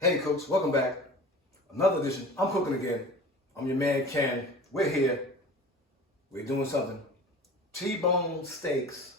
Hey cooks, welcome back. Another edition. I'm cooking again. I'm your man Ken. We're here. We're doing something. T-bone steaks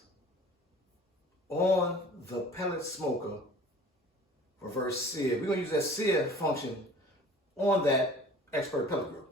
on the pellet smoker reverse sear. We're gonna use that sear function on that expert pellet grill.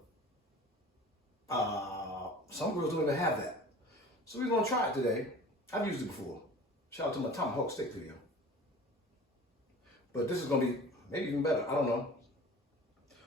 Some grills don't even have that. So we're gonna try it today. I've used it before. Shout out to my tomahawk steak video. But this is gonna be maybe even better, I don't know.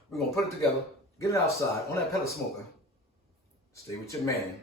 We're gonna put it together, get it outside on that pellet smoker. Stay with your man.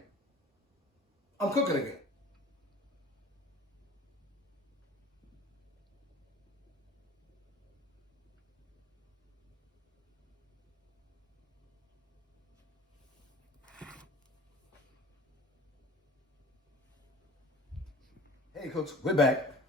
I'm cooking again. Hey cooks, we're back.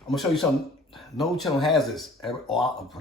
I'm gonna show you something. No channel has this. Put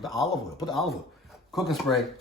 the olive oil. Put the olive oil. Cooking spray.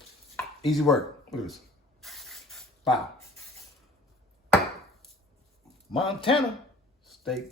Easy work. Look at this. Bow. Montana steak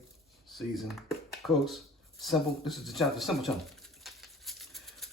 season cooks. Simple. This is the simple channel.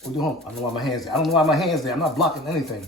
We'll do home. I don't know why my hands there. I don't know why my hands there. I'm not blocking anything.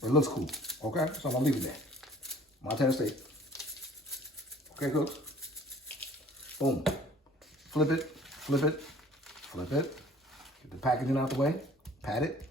But it looks cool. Okay? So I'm gonna leave it there. Montana steak. Okay, cooks. Boom. Flip it. Flip it. Flip it. Get the packaging out the way. Pat it.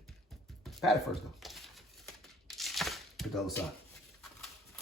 Pat it first though. Get the other side.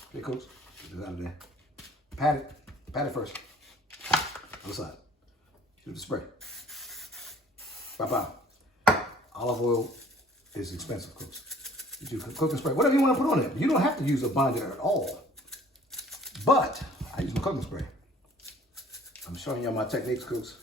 Okay, cooks. Get this out of there. Pat it. Pat it first. Other side. Do the spray. Bow. Olive oil is expensive, cooks. You do cooking spray. Whatever you want to put on it. You don't have to use a binder at all. But I use my cooking spray. I'm showing y'all my techniques, cooks.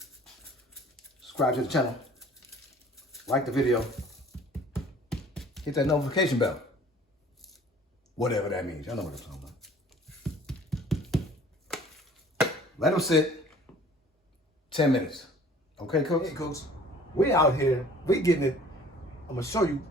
Subscribe to the channel. Like the video. Hit that notification bell. Whatever that means. Y'all know what I'm talking about. Let them sit 10 minutes. Okay, cooks? Hey, cooks. We out here. We getting it. I'm going to show you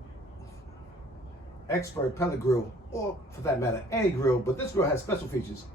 expert pellet grill, or for that matter, any grill, but this grill has special features.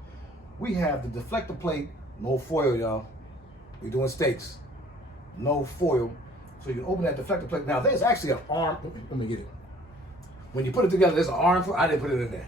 We have the deflector plate, no foil, y'all. We're doing steaks. No foil. So you can open that deflector plate. Now, there's actually an arm. Let me get it. When you put it together, there's an arm for it. I didn't put it in there.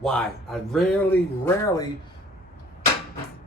Why? I rarely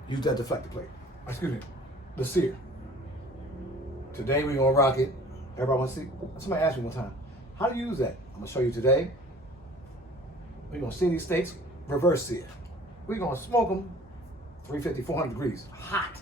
use that deflector plate. Excuse me, the sear. Today, we're going to rock it. Everybody want to see? Somebody asked me one time, how do you use that? I'm going to show you today. We're going to sear these steaks, reverse sear. We're going to smoke them 350, 400 degrees, hot.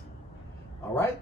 All right?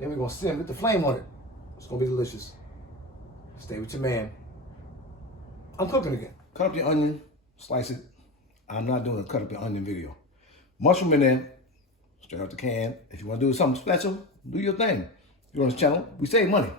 Then we're going to sim with the flame on it. It's going to be delicious. Stay with your man. I'm cooking again. Cut up your onion, slice it. I'm not doing a cut up your onion video. Mushroom in there, straight out the can. If you want to do something special, do your thing. You're on this channel, we save money.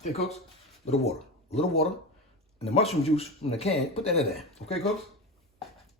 Okay, cooks? A little water, and the mushroom juice from the can, put that in there. Okay, cooks?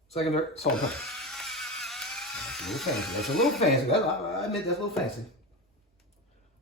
Secondary, salt and pepper. That's a little fancy. That's a little fancy. I admit that's a little fancy.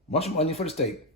Mushroom onion for the steak.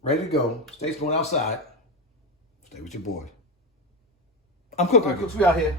Ready to go. Steak's going outside. Stay with your boy. I'm cooking. Right, cooks, we out here.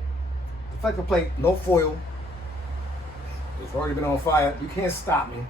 Deflector plate, no foil. It's already been on fire. You can't stop me.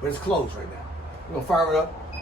But it's closed right now. We're gonna fire it up.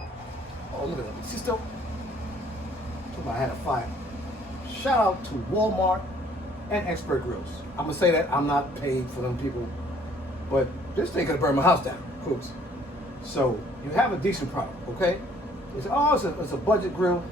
Oh, look at that. See still? I had a fire. Shout out to Walmart and Expert Grills. I'm gonna say that I'm not paid for them people, but this thing could burn my house down, cooks. So you have a decent product, okay? It's a budget grill.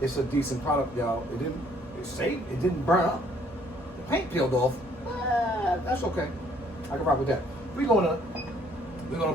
It's a decent product, y'all. It didn't burn up. The paint peeled off. That's okay. I can rock with that. We're going up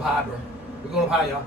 high, bro. We're going up high, y'all.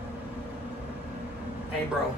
Hey, bro.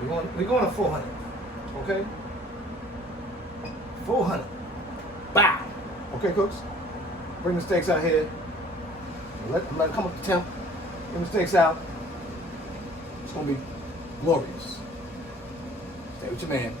We're going to 400. Okay? 400. Bow. Okay, cooks? Bring the steaks out here. Let it come up to temp. Bring the steaks out. It's going to be glorious. Stay with your man.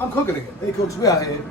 I'm cooking again. Hey, cooks, we out here.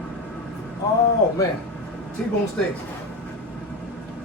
Oh, man. T-bone steaks.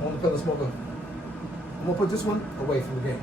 On the pellet smoker. I'm going to put this one away from the game.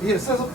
You hear the sizzle?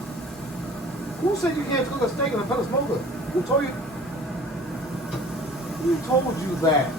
Who said you can't cook a steak in a pellet smoker? Who told you? Who told you that?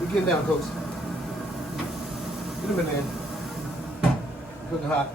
We getting down, cooks. Get them in there. Cooking hot.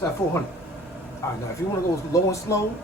It's at 400. All right, now if you want to go low and slow,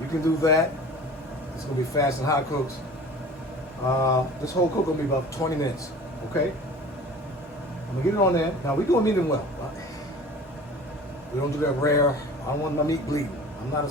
you can do that. It's gonna be fast and hot cooks. This whole cook gonna be about 20 minutes. Okay. I'm gonna get it on there. Now we doing medium well. Right? We don't do that rare. I don't want my meat bleeding. I'm not a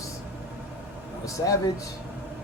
savage.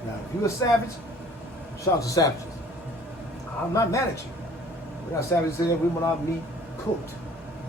Now, if you're a savage, shout out to savages. I'm not mad at you. We got savages here. We want our meat cooked.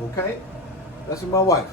Okay? That's with my wife.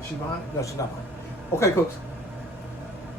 Is she mine? No, she's not mine. Okay, cooks.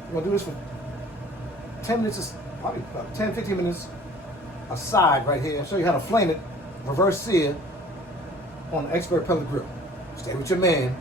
We're gonna do this for 10 minutes, probably about 10, 15 minutes aside right here. I'll show you how to flame it, reverse sear on the Expert Pellet Grill. Stay with your man.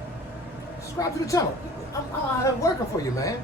Subscribe to the channel. I'm working for you, man.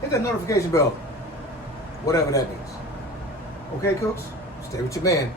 Hit that notification bell. Whatever that means. Okay, cooks? Stay with your man.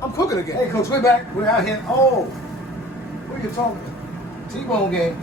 I'm cooking again. Hey, cooks, we're back. We're out here. Oh, what are you talking about? T-bone game.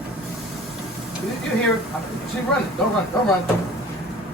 You hear it. She running. Don't run. Don't run.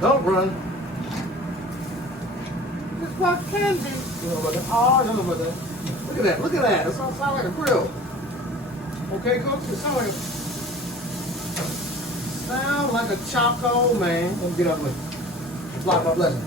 Don't run. It's about candy. You know about that? Oh, I don't know about that. Look at that. Look at that. It sounds like a grill. Okay, cooks? It sound like a choco, man. Let me get up with it. Block my blessing.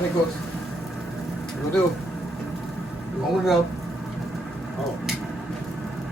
Hey, cooks. What we'll do? We'll hold it up. Oh.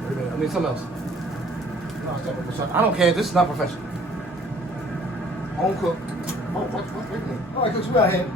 Wait a minute. I need something else. No, I don't care. This is not professional. Home cook. Oh, wait a minute. All right, cooks, we out here.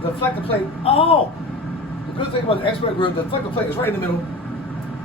Deflect the plate. Oh! The good thing about the Expert Grill, the deflect the plate is right in the middle.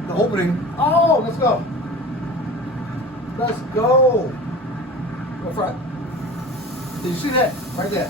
The opening. Oh, let's go. Let's go. Go front. Did you see that? Right there.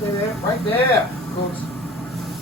See there? Right there, folks.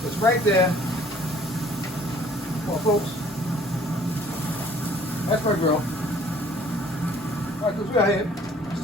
It's right there. Come on, folks. Expert Grill. All right, folks, we out here.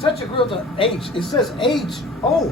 Set your grill to H. It says H. Oh,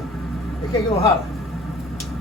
it can't get no hotter.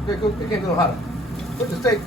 Okay, cook. It can't get no hotter. Put the steak.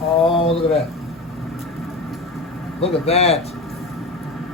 Oh, look at that. Look at that.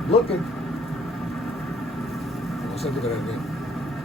Look at. Let's look at that again.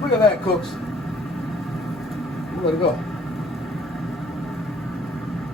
Look at that, cooks. We're ready to go.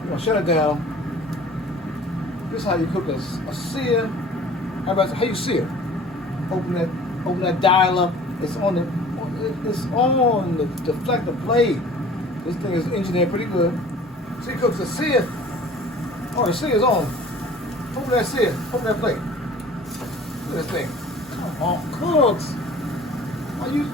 I'm gonna shut it down. This is how you cook a sear. Everybody say, how you sear? Open that dial up. It's on the deflector blade. This thing is engineered pretty good. See, cooks, the sear. Oh, the sear is on. Open that sear. Open that plate. Look at this thing. Come on, cooks. Are you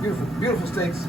beautiful, beautiful steaks?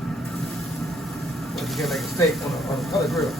You get like a steak on a pellet grill.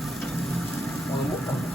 On an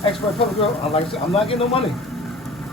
Expert Pellet Grill. I'm not getting no money.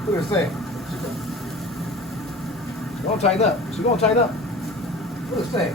Look at this thing. She's gonna tighten up. She's gonna tighten up. Look at this thing.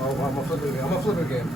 Oh, I'm gonna flip it again. I'm gonna flip it again.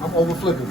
I'm over flipping.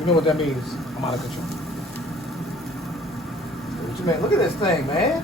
You know what that means? I'm out of control. What you mean? Look at this thing, man.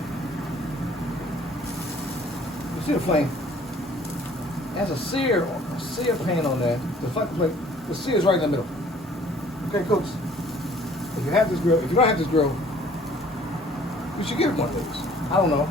You see the flame? It has a sear pan on there. The sear is right in the middle. Okay, cooks. If you have this grill, if you don't have this grill, you should get one of these. I don't know.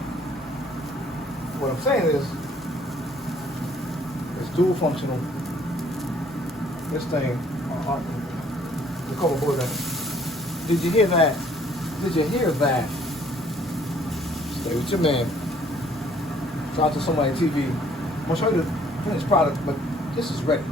What I'm saying is, it's dual functional. This thing, the Commodore. Did you hear that? Did you hear that? Stay with your man. Shout out to somebody on TV. I'm gonna show you the finished product, but this is ready.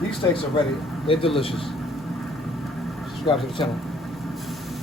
These steaks are ready. They're delicious. Subscribe to the channel.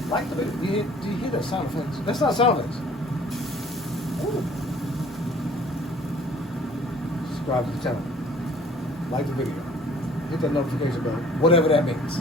Like the video. Do you hear that sound effects? That's not sound effects. Ooh. Subscribe to the channel. Like the video. Hit that notification bell. Whatever that means.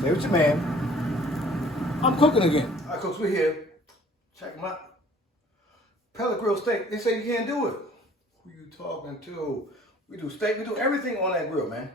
Stay with your man. I'm cooking again. All right, cooks, we're here. Check them out. Pellet grill steak. They say you can't do it. Who you talking to? We do steak. We do everything on that grill, man.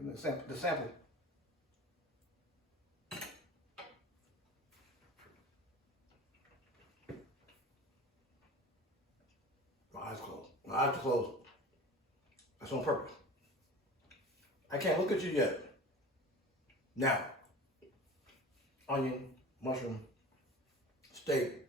The sample. My eyes closed. My eyes are closed. That's on purpose. I can't look at you yet. Now, onion, mushroom, steak.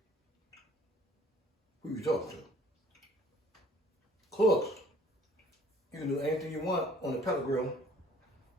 Who you talking to? Cooks. You can do anything you want on the pellet grill.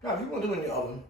Now, if you want to do it in your oven,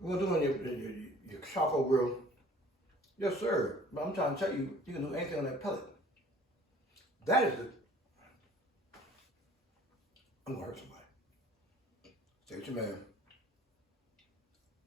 you want to do it in your charcoal grill, yes, sir. But I'm trying to tell you, you can do anything on that pellet. That is the. I'm gonna hurt somebody. Stay with your man.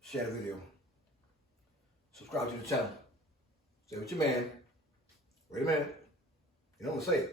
Share the video. Subscribe to the channel. Stay with your man. Wait a minute. You know what I'm gonna say?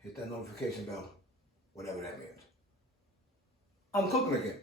Hit that notification bell, whatever that means. I'm cooking again.